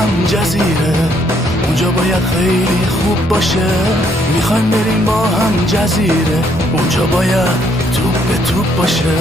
هم جزیره، اونجا باید خیلی خوب باشه. میخوایم بریم با هم جزیره، اونجا باید توپ به توپ باشه.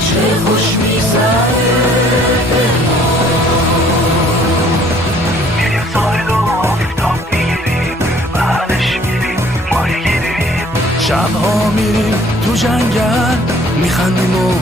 چه خوش میگذره به ما، میریم ساحل و آفتاب میگیریم، بعدش میریم ماهی گیریم. شبها میریم تو جنگل، میخندیم و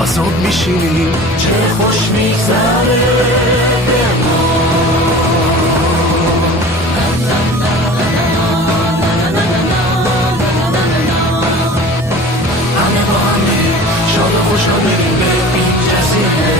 آزاد میشینیم. چه خوش میگذره به ما. همه با هم میریم شاد و خوشحال بریم به این جزیره.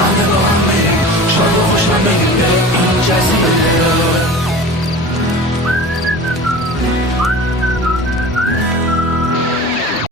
همه با هم میریم شاد و خوشحال بریم به این جزیره.